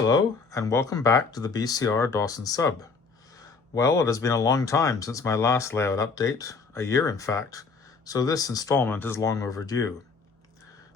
Hello, and welcome back to the BCR Dawson sub. Well, it has been a long time since my last layout update, a year in fact, so this installment is long overdue.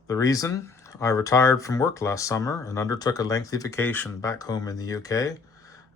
The reason? I retired from work last summer and undertook a lengthy vacation back home in the UK,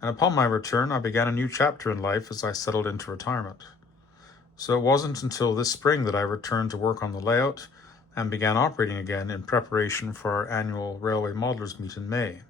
and upon my return I began a new chapter in life as I settled into retirement. So it wasn't until this spring that I returned to work on the layout and began operating again in preparation for our annual Railway Modelers Meet in May.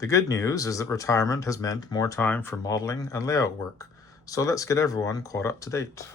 The good news is that retirement has meant more time for modeling and layout work, so let's get everyone caught up to date.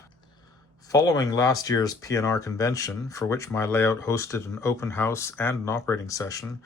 Following last year's P&R convention, for which my layout hosted an open house and an operating session,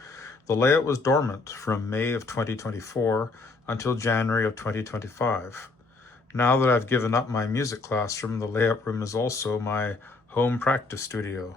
the layout was dormant from May of 2024 until January of 2025. Now that I've given up my music classroom, the layout room is also my home practice studio.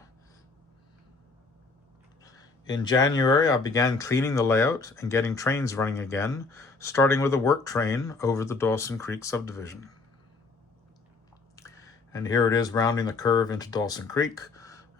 In January, I began cleaning the layout and getting trains running again, starting with a work train over the Dawson Creek subdivision. And here it is rounding the curve into Dawson Creek,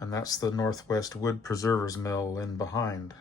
and that's the Northwest Wood Preservers Mill in behind.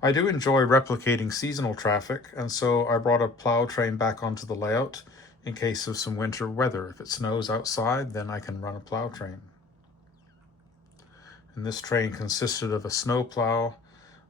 I do enjoy replicating seasonal traffic, and so I brought a plow train back onto the layout in case of some winter weather. If it snows outside, then I can run a plow train. And this train consisted of a snow plow,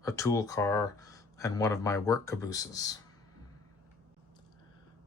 a tool car, and one of my work cabooses.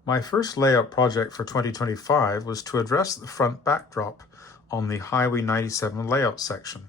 My first layout project for 2025 was to address the front backdrop on the Highway 97 layout section.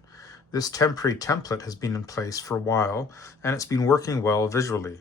This temporary template has been in place for a while, and it's been working well visually.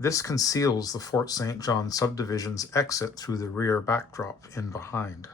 This conceals the Fort St. John subdivision's exit through the rear backdrop in behind.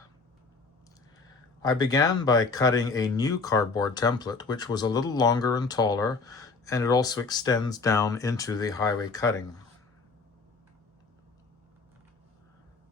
I began by cutting a new cardboard template, which was a little longer and taller, and it also extends down into the highway cutting.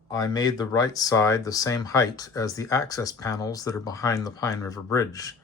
I made the right side the same height as the access panels that are behind the Pine River Bridge.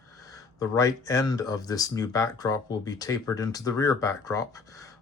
The right end of this new backdrop will be tapered into the rear backdrop,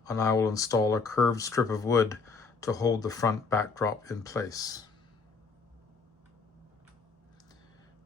and I will install a curved strip of wood to hold the front backdrop in place.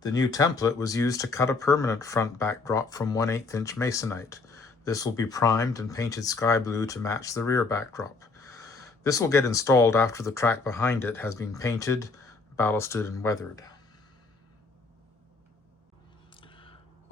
The new template was used to cut a permanent front backdrop from 1/8 inch masonite. This will be primed and painted sky blue to match the rear backdrop. This will get installed after the track behind it has been painted, ballasted, and weathered.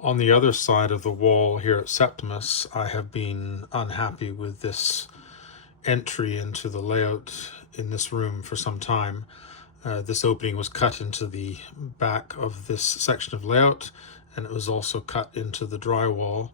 On the other side of the wall here at Septimus, I have been unhappy with this entry into the layout in this room for some time. This opening was cut into the back of this section of layout, and it was also cut into the drywall.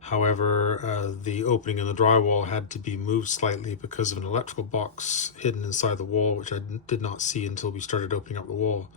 However, the opening in the drywall had to be moved slightly because of an electrical box hidden inside the wall, which I did not see until we started opening up the wall.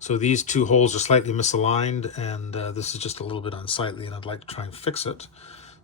So these two holes are slightly misaligned, and this is just a little bit unsightly, and I'd like to try and fix it.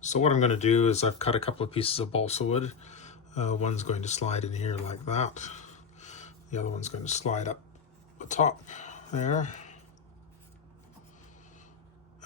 So what I'm going to do is I've cut a couple of pieces of balsa wood. One's going to slide in here like that. The other one's going to slide up the top there.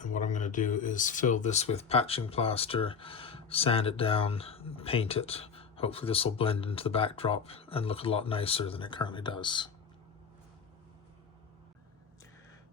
And what I'm going to do is fill this with patching plaster, sand it down, paint it. Hopefully this will blend into the backdrop and look a lot nicer than it currently does.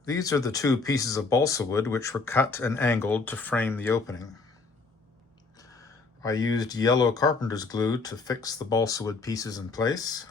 These are the two pieces of balsa wood which were cut and angled to frame the opening. I used yellow carpenter's glue to fix the balsa wood pieces in place.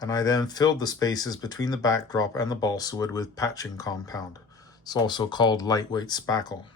And I then filled the spaces between the backdrop and the balsa wood with patching compound. It's also called lightweight spackle.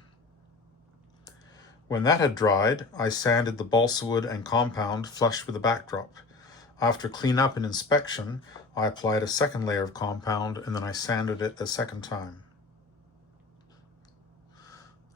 When that had dried, I sanded the balsa wood and compound flush with the backdrop. After cleanup and inspection, I applied a second layer of compound, and then I sanded it a second time.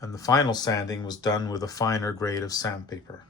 And the final sanding was done with a finer grade of sandpaper.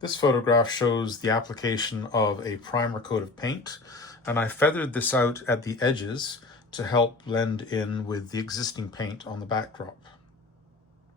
This photograph shows the application of a primer coat of paint, and I feathered this out at the edges to help blend in with the existing paint on the backdrop.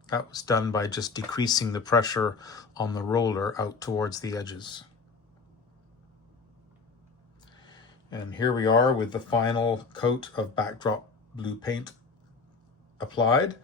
That was done by just decreasing the pressure on the roller out towards the edges. And here we are with the final coat of backdrop blue paint applied.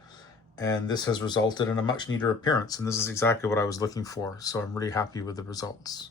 And this has resulted in a much neater appearance, and this is exactly what I was looking for, so I'm really happy with the results.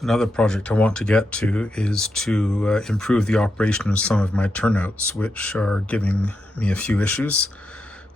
Another project I want to get to is to improve the operation of some of my turnouts, which are giving me a few issues.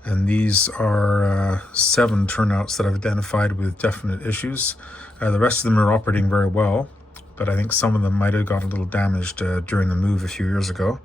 And these are 7 turnouts that I've identified with definite issues. The rest of them are operating very well, but I think some of them might have got a little damaged during the move a few years ago.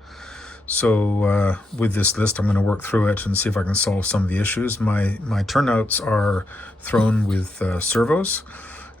So with this list, I'm going to work through it and see if I can solve some of the issues. My turnouts are thrown with servos,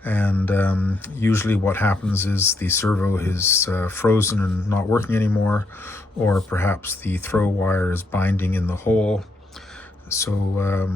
and usually what happens is the servo is frozen and not working anymore, or perhaps the throw wire is binding in the hole. So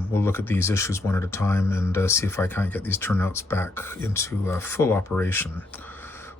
we'll look at these issues one at a time and see if I can't get these turnouts back into full operation,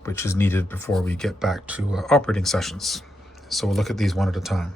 which is needed before we get back to operating sessions. So we'll look at these one at a time.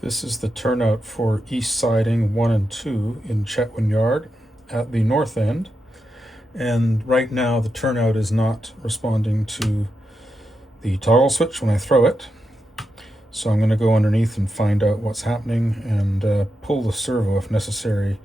This is the turnout for east siding 1 and 2 in Chetwynd Yard at the north end. And right now the turnout is not responding to the toggle switch when I throw it. So I'm going to go underneath and find out what's happening and pull the servo if necessary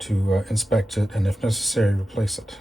to inspect it, and if necessary replace it.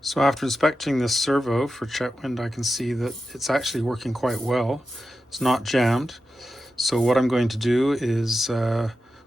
So after inspecting this servo for Chetwynd, I can see that it's actually working quite well. It's not jammed. So what I'm going to do is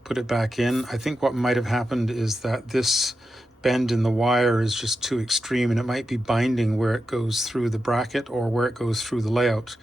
put it back in. I think what might have happened is that this bend in the wire is just too extreme, and it might be binding where it goes through the bracket or where it goes through the layout.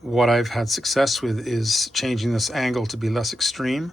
What I've had success with is changing this angle to be less extreme,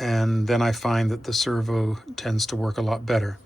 and then I find that the servo tends to work a lot better.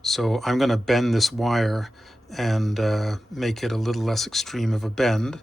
So I'm going to bend this wire and make it a little less extreme of a bend,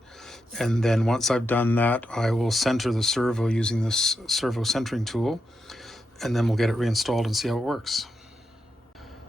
and then once I've done that, I will center the servo using this servo centering tool, and then we'll get it reinstalled and see how it works.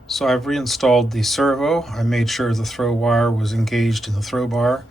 So I've reinstalled the servo. I made sure the throw wire was engaged in the throw bar.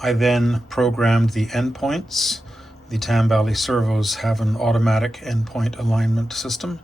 I then programmed the endpoints. The Tam Valley servos have an automatic endpoint alignment system.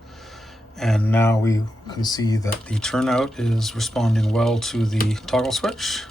And now we can see that the turnout is responding well to the toggle switch.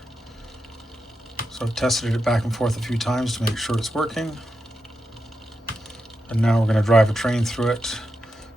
So I've tested it back and forth a few times to make sure it's working. And now we're going to drive a train through it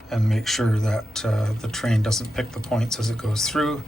and make sure that the train doesn't pick the points as it goes through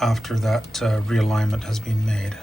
after that realignment has been made.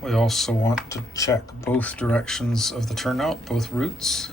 We also want to check both directions of the turnout, both routes.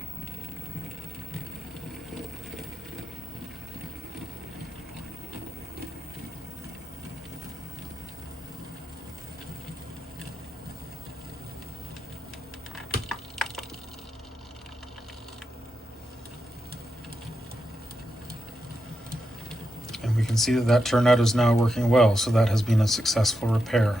And we can see that that turnout is now working well, so that has been a successful repair.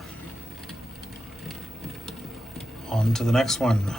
On to the next one.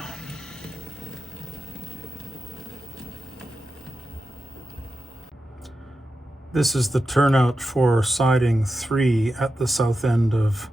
This is the turnout for siding 3 at the south end of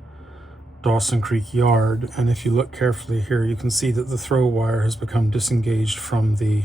Dawson Creek Yard, and if you look carefully here, you can see that the throw wire has become disengaged from the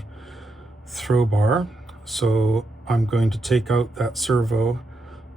throw bar. So I'm going to take out that servo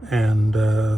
and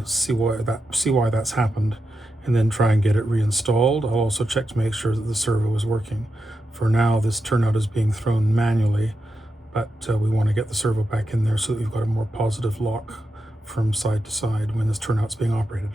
see why that's happened, and then try and get it reinstalled. I'll also check to make sure that the servo is working. For now, this turnout is being thrown manually, but we want to get the servo back in there so that we've got a more positive lock from side to side when this turnout's being operated.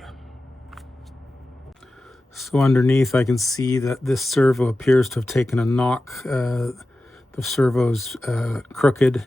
So underneath I can see that this servo appears to have taken a knock. The servo's crooked,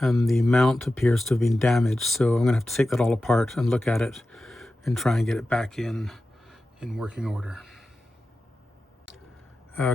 and the mount appears to have been damaged, so I'm going to have to take that all apart and look at it and try and get it back in working order.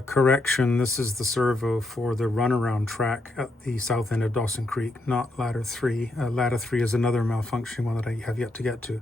Correction, this is the servo for the runaround track at the south end of Dawson Creek, not ladder 3. Ladder 3 is another malfunctioning one that I have yet to get to.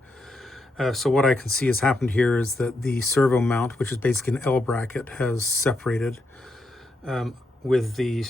So what I can see has happened here is that the servo mount, which is basically an L bracket, has separated. With the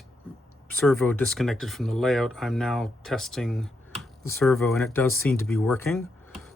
servo disconnected from the layout, I'm now testing the servo, and it does seem to be working,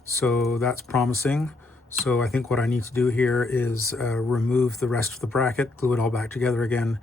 so that's promising. So I think what I need to do here is remove the rest of the bracket, glue it all back together again,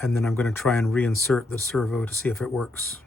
and then I'm going to try and reinsert the servo to see if it works.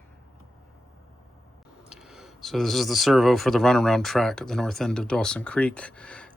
So this is the servo for the runaround track at the north end of Dawson Creek,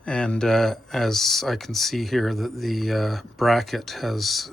And as I can see here, that the bracket has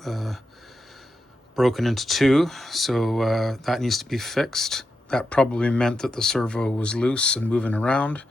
broken into two, so that needs to be fixed. That probably meant that the servo was loose and moving around.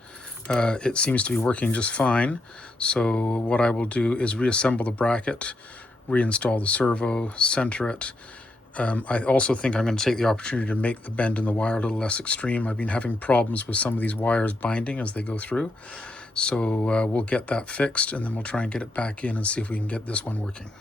It seems to be working just fine, so what I will do is reassemble the bracket, reinstall the servo, center it. I also think I'm going to take the opportunity to make the bend in the wire a little less extreme. I've been having problems with some of these wires binding as they go through, so we'll get that fixed, and then we'll try and get it back in and see if we can get this one working.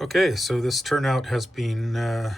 Okay, so this turnout has been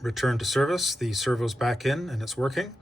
returned to service. The servo's back in and it's working.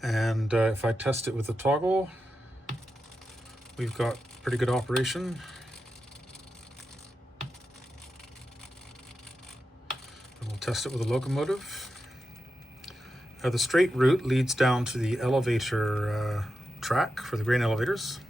And if I test it with the toggle, we've got pretty good operation. And we'll test it with a locomotive. The straight route leads down to the elevator track for the grain elevators.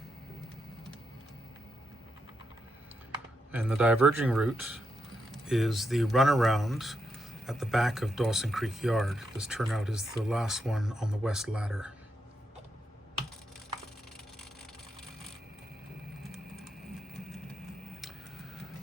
And the diverging route is the runaround at the back of Dawson Creek Yard. This turnout is the last one on the west ladder.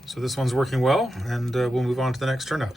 So this one's working well, and we'll move on to the next turnout.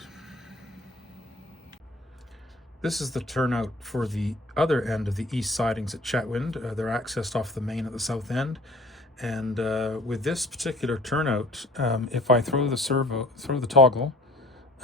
This is the turnout for the other end of the east sidings at Chetwynd. They're accessed off the main at the south end. And with this particular turnout, if I throw the toggle,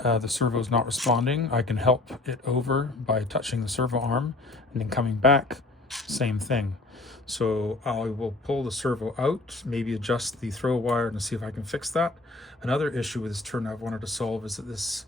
the servo is not responding. I can help it over by touching the servo arm, and then coming back, same thing. So I will pull the servo out, maybe adjust the throw wire and see if I can fix that. Another issue with this turnout I've wanted to solve is that this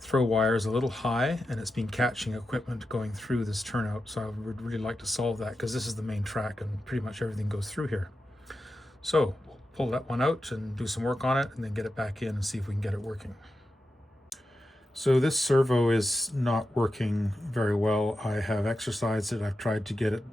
throw wire is a little high and it's been catching equipment going through this turnout. So I would really like to solve that, because this is the main track and pretty much everything goes through here. So we'll pull that one out and do some work on it, and then get it back in and see if we can get it working. So this servo is not working very well. I have exercised it. I've tried to get it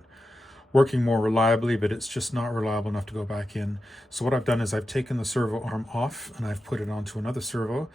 working more reliably, but it's just not reliable enough to go back in. So what I've done is I've taken the servo arm off and I've put it onto another servo.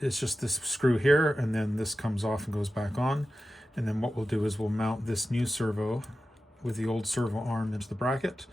It's just this screw here, and then this comes off and goes back on. And then what we'll do is we'll mount this new servo with the old servo arm into the bracket.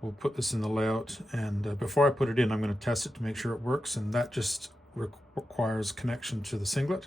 We'll put this in the layout, and before I put it in, I'm going to test it to make sure it works, and that just requires connection to the singlet.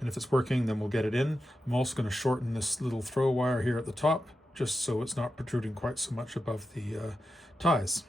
And if it's working, then we'll get it in. I'm also going to shorten this little throw wire here at the top, just so it's not protruding quite so much above the ties.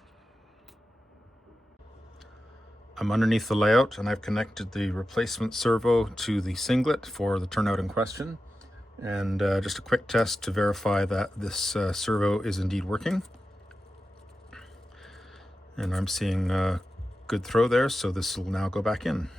I'm underneath the layout, and I've connected the replacement servo to the singlet for the turnout in question. And just a quick test to verify that this servo is indeed working. And I'm seeing a good throw there, so this will now go back in.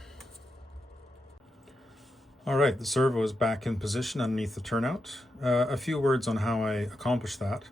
All right, the servo is back in position underneath the turnout. A few words on how I accomplish that.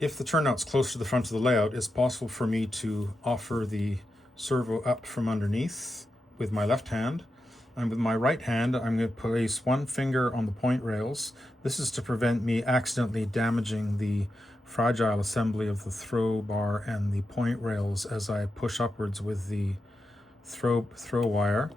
If the turnout's close to the front of the layout, it's possible for me to offer the servo up from underneath with my left hand. And with my right hand, I'm going to place one finger on the point rails. This is to prevent me accidentally damaging the fragile assembly of the throw bar and the point rails as I push upwards with the throw wire.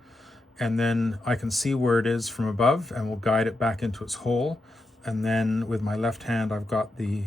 And then I can see where it is from above, and we'll guide it back into its hole. And then with my left hand, I've got the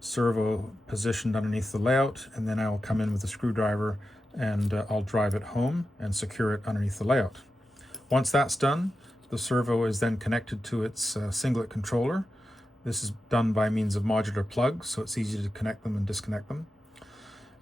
servo positioned underneath the layout, and then I will come in with a screwdriver and I'll drive it home and secure it underneath the layout. Once that's done, the servo is then connected to its singlet controller. This is done by means of modular plugs, so it's easy to connect them and disconnect them.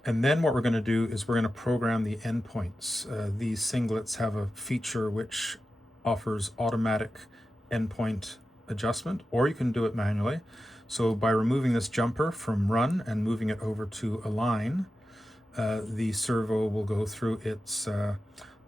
And then what we're going to do is we're going to program the endpoints. These singlets have a feature which offers automatic endpoint adjustment, or you can do it manually. So by removing this jumper from run and moving it over to align, the servo will go through its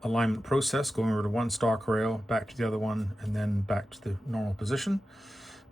alignment process, going over to one stock rail, back to the other one, and then back to the normal position.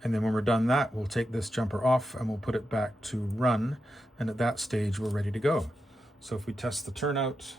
And then when we're done that, we'll take this jumper off and we'll put it back to run. And at that stage, we're ready to go. So if we test the turnout,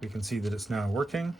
we can see that it's now working.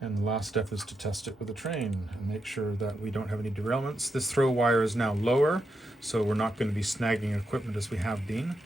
And the last step is to test it with a train and make sure that we don't have any derailments. This throw wire is now lower, so we're not going to be snagging equipment as we have been.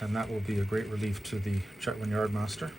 And that will be a great relief to the Chetwynd Yardmaster.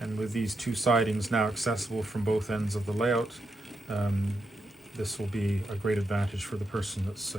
And with these two sidings now accessible from both ends of the layout, this will be a great advantage for the person that's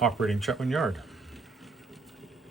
operating Chetwynd Yard.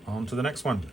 On to the next one.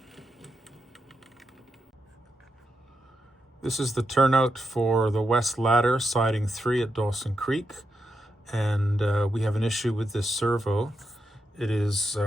This is the turnout for the west ladder, siding 3 at Dawson Creek. And we have an issue with this servo. It is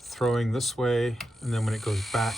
throwing this way, and then when it goes back,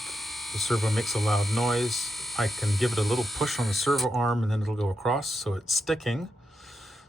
the servo makes a loud noise. I can give it a little push on the servo arm and then it'll go across, so it's sticking.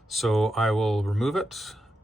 So I will remove it.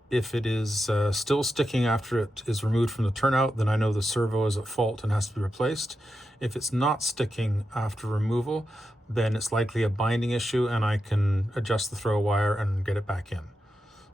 If it is still sticking after it is removed from the turnout, then I know the servo is at fault and has to be replaced. If it's not sticking after removal, then it's likely a binding issue and I can adjust the throw wire and get it back in.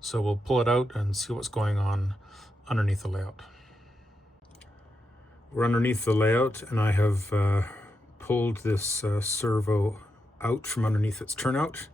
So we'll pull it out and see what's going on underneath the layout. We're underneath the layout and I have pulled this servo out from underneath its turnout.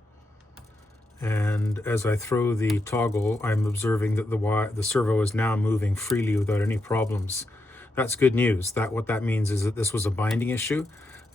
And as I throw the toggle, I'm observing that the servo is now moving freely without any problems. That's good news. What that means is that this was a binding issue.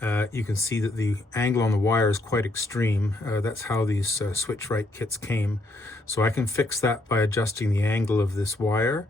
You can see that the angle on the wire is quite extreme. That's how these switch right kits came. So I can fix that by adjusting the angle of this wire,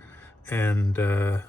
and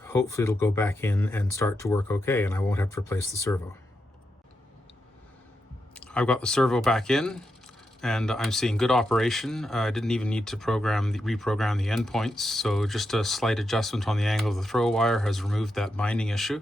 hopefully it'll go back in and start to work okay, and I won't have to replace the servo. I've got the servo back in, and I'm seeing good operation. I didn't even need to reprogram the endpoints, so just a slight adjustment on the angle of the throw wire has removed that binding issue.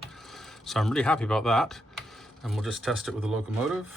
So I'm really happy about that, and we'll just test it with the locomotive.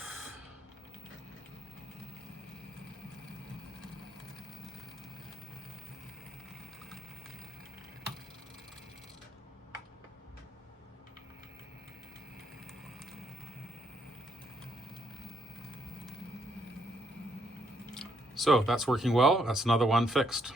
So that's working well. That's another one fixed.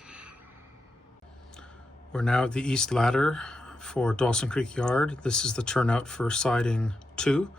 We're now at the east ladder for Dawson Creek Yard. This is the turnout for siding 2,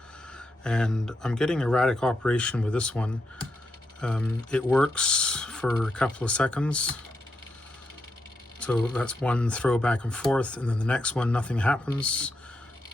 and I'm getting erratic operation with this one. It works for a couple of seconds. So that's one throw back and forth, and then the next one, nothing happens.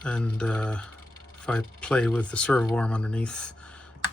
And if I play with the servo arm underneath,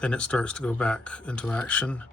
then it starts to go back into action.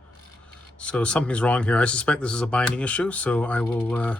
So something's wrong here. I suspect this is a binding issue, so I will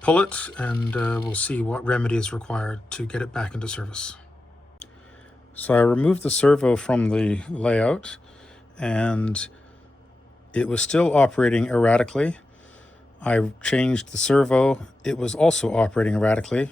pull it and we'll see what remedy is required to get it back into service. So I removed the servo from the layout and it was still operating erratically. I changed the servo. It was also operating erratically.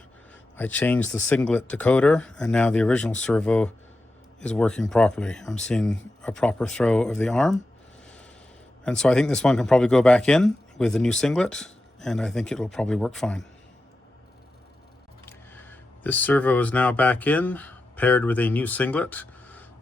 I changed the singlet decoder, and now the original servo is working properly. I'm seeing a proper throw of the arm. And so I think this one can probably go back in with the new singlet, and I think it will probably work fine. This servo is now back in, paired with a new singlet.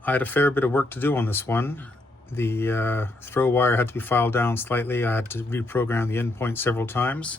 I had a fair bit of work to do on this one. The throw wire had to be filed down slightly. I had to reprogram the endpoint several times,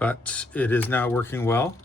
but it is now working well.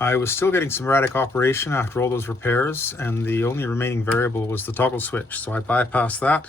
I was still getting some erratic operation after all those repairs, and the only remaining variable was the toggle switch. So I bypassed that,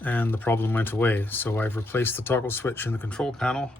and the problem went away. So I've replaced the toggle switch in the control panel,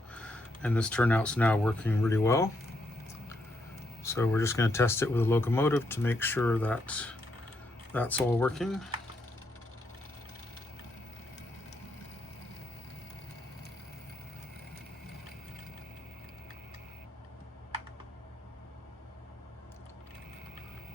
and this turnout's now working really well. So we're just going to test it with a locomotive to make sure that that's all working.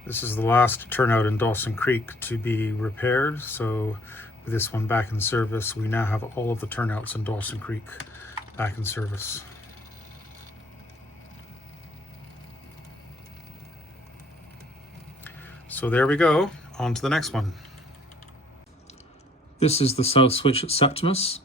This is the last turnout in Dawson Creek to be repaired, so with this one back in service, we now have all of the turnouts in Dawson Creek back in service. So there we go, on to the next one. This is the south switch at Septimus,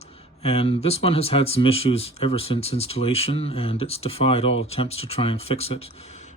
and this one has had some issues ever since installation, and it's defied all attempts to try and fix it.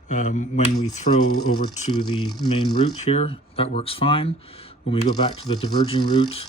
When we throw over to the main route here, that works fine. When we go back to the diverging route,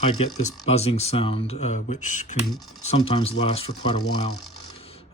I get this buzzing sound, which can sometimes last for quite a while.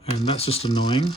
And that's just annoying.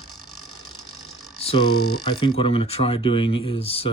So I think what I'm going to try doing is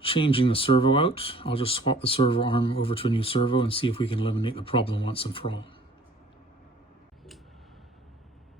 changing the servo out. I'll just swap the servo arm over to a new servo and see if we can eliminate the problem once and for all.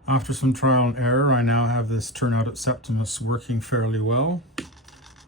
After some trial and error, I now have this turnout at Septimus working fairly well.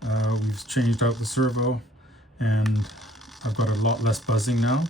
We've changed out the servo, and I've got a lot less buzzing now.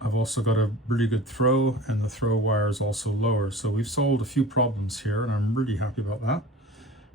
I've also got a really good throw, and the throw wire is also lower. So we've solved a few problems here, and I'm really happy about that.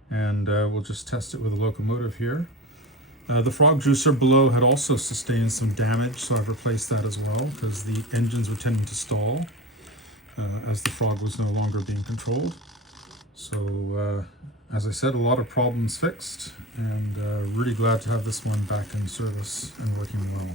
And we'll just test it with a locomotive here. The frog juicer below had also sustained some damage, so I've replaced that as well, because the engines were tending to stall as the frog was no longer being controlled. So as I said, a lot of problems fixed, and really glad to have this one back in service and working well.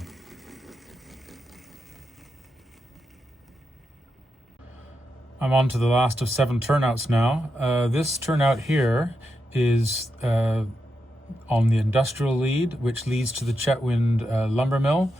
I'm on to the last of 7 turnouts now. This turnout here is on the industrial lead, which leads to the Chetwynd lumber mill,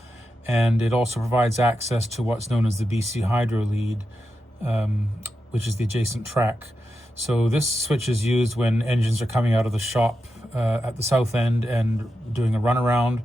and it also provides access to what's known as the BC Hydro lead, which is the adjacent track. So this switch is used when engines are coming out of the shop at the south end and doing a runaround.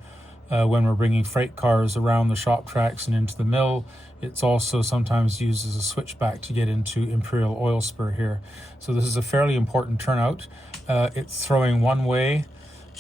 When we're bringing freight cars around the shop tracks and into the mill. It's also sometimes used as a switchback to get into Imperial Oil Spur here. So this is a fairly important turnout. It's throwing one way,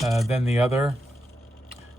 then the other,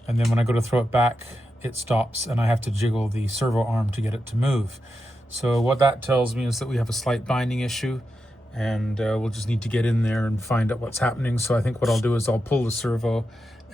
and then when I go to throw it back, it stops, and I have to jiggle the servo arm to get it to move. So what that tells me is that we have a slight binding issue, and we'll just need to get in there and find out what's happening. So I think what I'll do is I'll pull the servo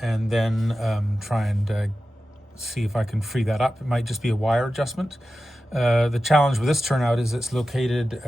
and then try and see if I can free that up. It might just be a wire adjustment. The challenge with this turnout is it's located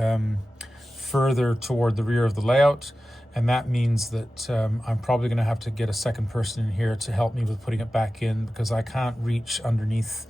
further toward the rear of the layout, and that means that I'm probably going to have to get a second person in here to help me with putting it back in, because I can't reach underneath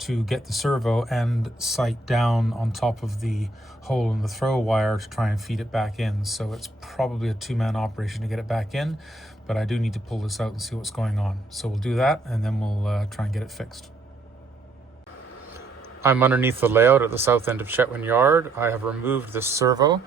to get the servo and sight down on top of the hole in the throw wire to try and feed it back in. So it's probably a 2-man operation to get it back in, but I do need to pull this out and see what's going on. So we'll do that, and then we'll try and get it fixed. I'm underneath the layout at the south end of Chetwynd Yard. I have removed this servo,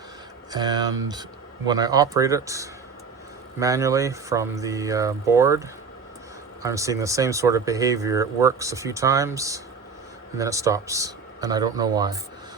and when I operate it manually from the board, I'm seeing the same sort of behavior. It works a few times, and then it stops, and I don't know why.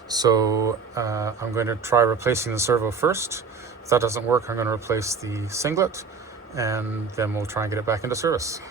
So I'm going to try replacing the servo first. If that doesn't work, I'm going to replace the singlet, and then we'll try and get it back into service.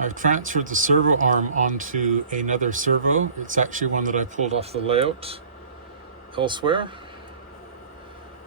I've transferred the servo arm onto another servo. It's actually one that I pulled off the layout elsewhere,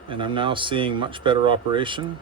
and I'm now seeing much better operation.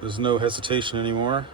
There's no hesitation anymore.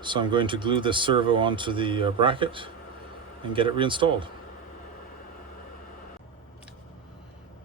So I'm going to glue this servo onto the bracket and get it reinstalled.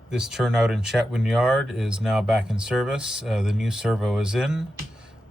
This turnout in Chetwynd Yard is now back in service. The new servo is in,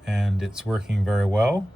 and it's working very well.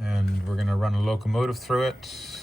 And we're going to run a locomotive through it.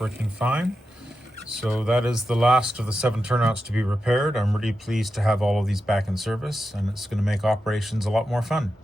Working fine. So that is the last of the 7 turnouts to be repaired. I'm really pleased to have all of these back in service, and it's going to make operations a lot more fun.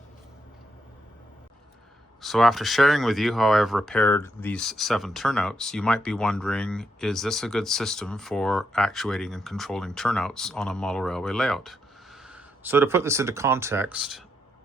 So after sharing with you how I've repaired these 7 turnouts, you might be wondering, is this a good system for actuating and controlling turnouts on a model railway layout? So to put this into context,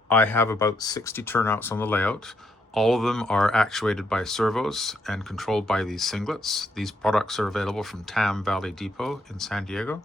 I have about 60 turnouts on the layout. All of them are actuated by servos and controlled by these singlets. These products are available from Tam Valley Depot in San Diego.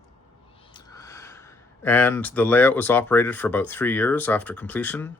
And the layout was operated for about 3 years after completion.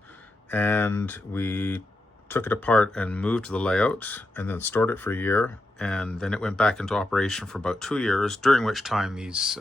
And we took it apart and moved the layout and then stored it for a year. And then it went back into operation for about 2 years, during which time these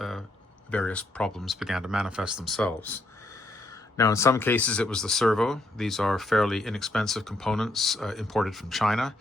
various problems began to manifest themselves. Now, in some cases, it was the servo. These are fairly inexpensive components imported from China.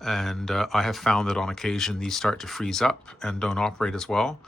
And I have found that on occasion, these start to freeze up and don't operate as well.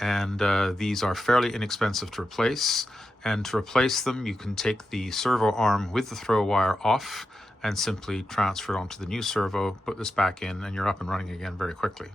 And these are fairly inexpensive to replace. And to replace them, you can take the servo arm with the throw wire off and simply transfer it onto the new servo, put this back in, and you're up and running again very quickly.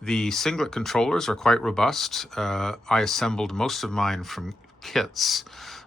The singlet controllers are quite robust. I assembled most of mine from kits,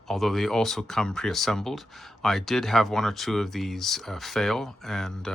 although they also come pre-assembled. I did have 1 or 2 of these fail, and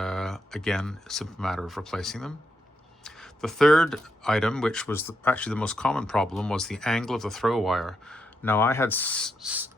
again, a simple matter of replacing them. The third item, which was actually the most common problem, was the angle of the throw wire. Now I had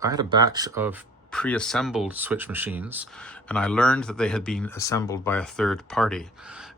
a batch of pre-assembled switch machines, and I learned that they had been assembled by a third party,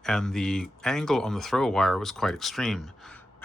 and the angle on the throw wire was quite extreme.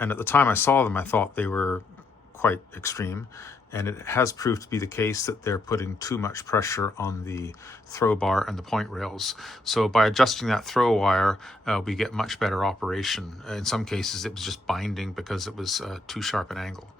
And at the time I saw them, I thought they were quite extreme, and it has proved to be the case that they're putting too much pressure on the throw bar and the point rails. So by adjusting that throw wire, we get much better operation. In some cases, it was just binding because it was too sharp an angle.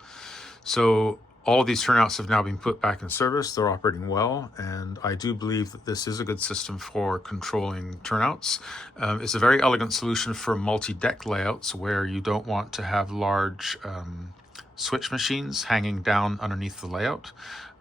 So all of these turnouts have now been put back in service. They're operating well, and I do believe that this is a good system for controlling turnouts. It's a very elegant solution for multi-deck layouts where you don't want to have large switch machines hanging down underneath the layout.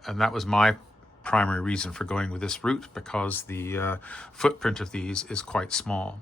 And that was my primary reason for going with this route, because the footprint of these is quite small.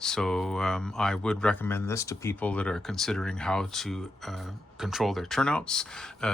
So I would recommend this to people that are considering how to control their turnouts.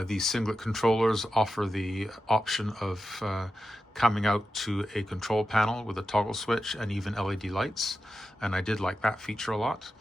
These singlet controllers offer the option of coming out to a control panel with a toggle switch and even LED lights, and I did like that feature a lot.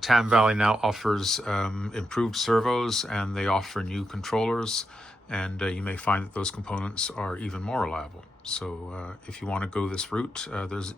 Tam Valley now offers improved servos, and they offer new controllers, and you may find that those components are even more reliable. So if you want to go this route,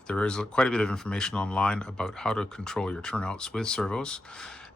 there is quite a bit of information online about how to control your turnouts with servos,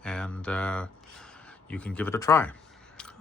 and you can give it a try.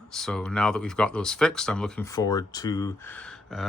So now that we've got those fixed, I'm looking forward to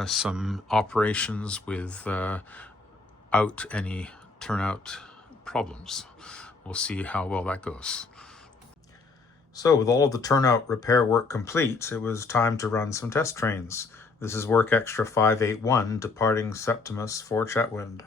some operations without any turnout problems. We'll see how well that goes. So with all of the turnout repair work complete, it was time to run some test trains. This is Work Extra 581 departing Septimus for Chetwynd.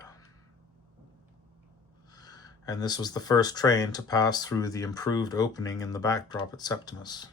And this was the first train to pass through the improved opening in the backdrop at Septimus.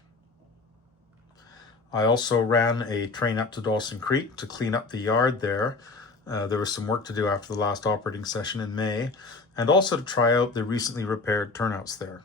I also ran a train up to Dawson Creek to clean up the yard there. There was some work to do after the last operating session in May, and also to try out the recently repaired turnouts there.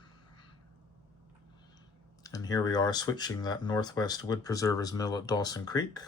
And here we are switching that Northwest Wood Preservers mill at Dawson Creek.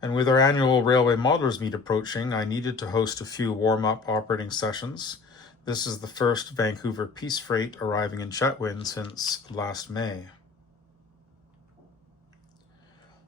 And with our annual Railway Modelers Meet approaching, I needed to host a few warm-up operating sessions. This is the first Vancouver Peace Freight arriving in Chetwynd since last May.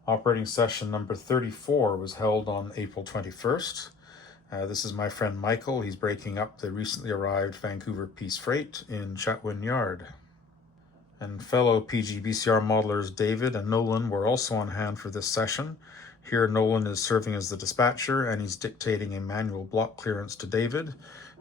Operating session number 34 was held on April 21st. This is my friend Michael. He's breaking up the recently arrived Vancouver Peace Freight in Chetwynd Yard. And fellow PG-BCR modelers David and Nolan were also on hand for this session. Here Nolan is serving as the dispatcher, and he's dictating a manual block clearance to David,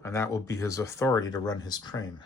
and that will be his authority to run his train.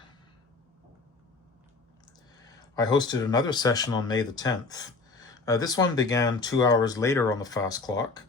I hosted another session on May the 10th. This one began 2 hours later on the fast clock,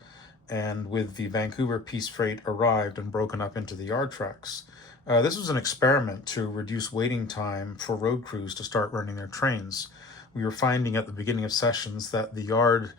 and with the Vancouver Peace Freight arrived and broken up into the yard tracks. This was an experiment to reduce waiting time for road crews to start running their trains. We were finding at the beginning of sessions that the yard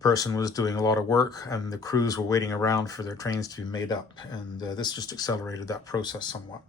person was doing a lot of work and the crews were waiting around for their trains to be made up, and this just accelerated that process somewhat.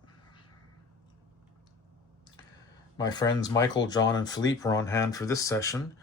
My friends Michael, John, and Philippe were on hand for this session.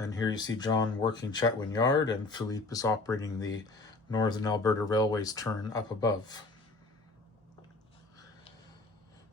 And here you see John working Chetwynd Yard, and Philippe is operating the Northern Alberta Railways turn up above.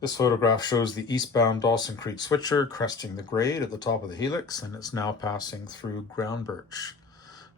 This photograph shows the eastbound Dawson Creek switcher cresting the grade at the top of the helix, and it's now passing through ground birch.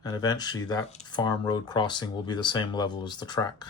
And eventually that farm road crossing will be the same level as the track.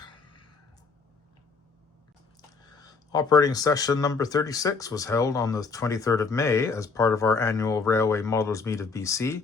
Operating session number 36 was held on the 23rd of May as part of our annual Railway Modelers Meet of BC.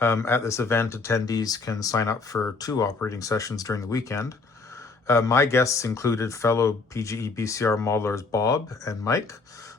At this event, attendees can sign up for 2 operating sessions during the weekend. My guests included fellow PGE BCR modelers Bob and Mike,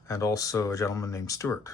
and also a gentleman named Stuart.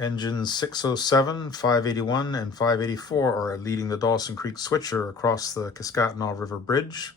Engines 607, 581, and 584 are leading the Dawson Creek switcher across the Kaskatinaw River Bridge.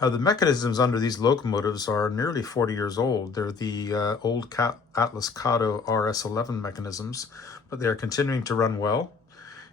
The mechanisms under these locomotives are nearly 40 years old. They're the old Atlas Cato RS11 mechanisms, but they are continuing to run well.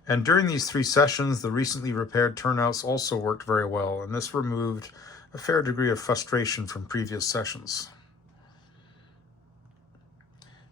And during these 3 sessions, the recently repaired turnouts also worked very well, and this removed a fair degree of frustration from previous sessions.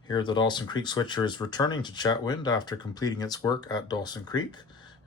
Here the Dawson Creek switcher is returning to Chetwynd after completing its work at Dawson Creek,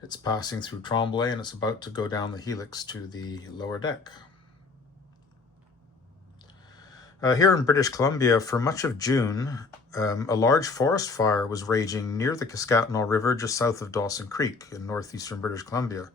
It's passing through Tremblay and it's about to go down the helix to the lower deck. Here in British Columbia, for much of June, a large forest fire was raging near the Cascatnal River just south of Dawson Creek in northeastern British Columbia.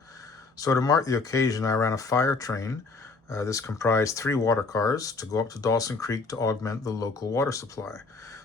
So to mark the occasion, I ran a fire train. This comprised 3 water cars to go up to Dawson Creek to augment the local water supply.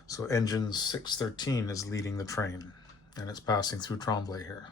So engine 613 is leading the train, and it's passing through Tremblay here.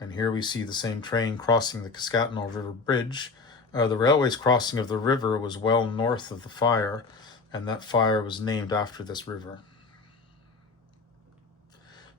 And here we see the same train crossing the Cascatnal River Bridge. The railway's crossing of the river was well north of the fire, and that fire was named after this river.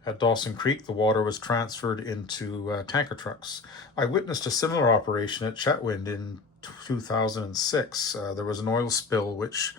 At Dawson Creek, the water was transferred into tanker trucks. I witnessed a similar operation at Chetwynd in 2006. There was an oil spill which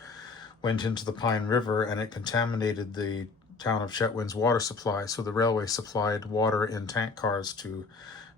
went into the Pine River, and it contaminated the town of Chetwynd's water supply, so the railway supplied water in tank cars to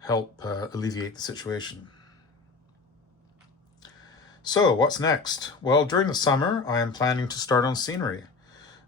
help alleviate the situation. So, what's next? Well, during the summer, I am planning to start on scenery.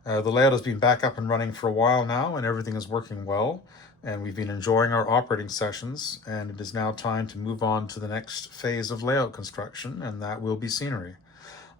The layout has been back up and running for a while now, and everything is working well, and we've been enjoying our operating sessions, and it is now time to move on to the next phase of layout construction, and that will be scenery.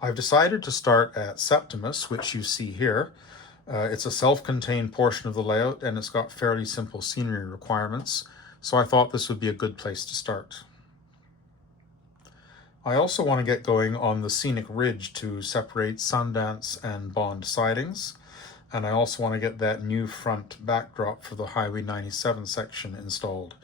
I've decided to start at Septimus, which you see here. It's a self-contained portion of the layout, and it's got fairly simple scenery requirements, so I thought this would be a good place to start. I also want to get going on the scenic ridge to separate Sundance and Bond sidings, and I also want to get that new front backdrop for the Highway 97 section installed.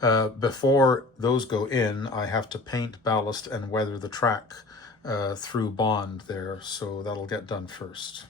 Before those go in, I have to paint, ballast, and weather the track through Bond there, so that'll get done first.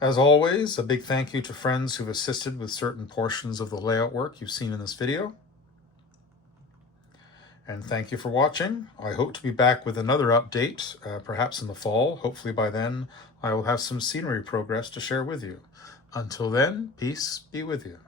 As always, a big thank you to friends who've assisted with certain portions of the layout work you've seen in this video. And thank you for watching. I hope to be back with another update, perhaps in the fall. Hopefully by then I will have some scenery progress to share with you. Until then, peace be with you.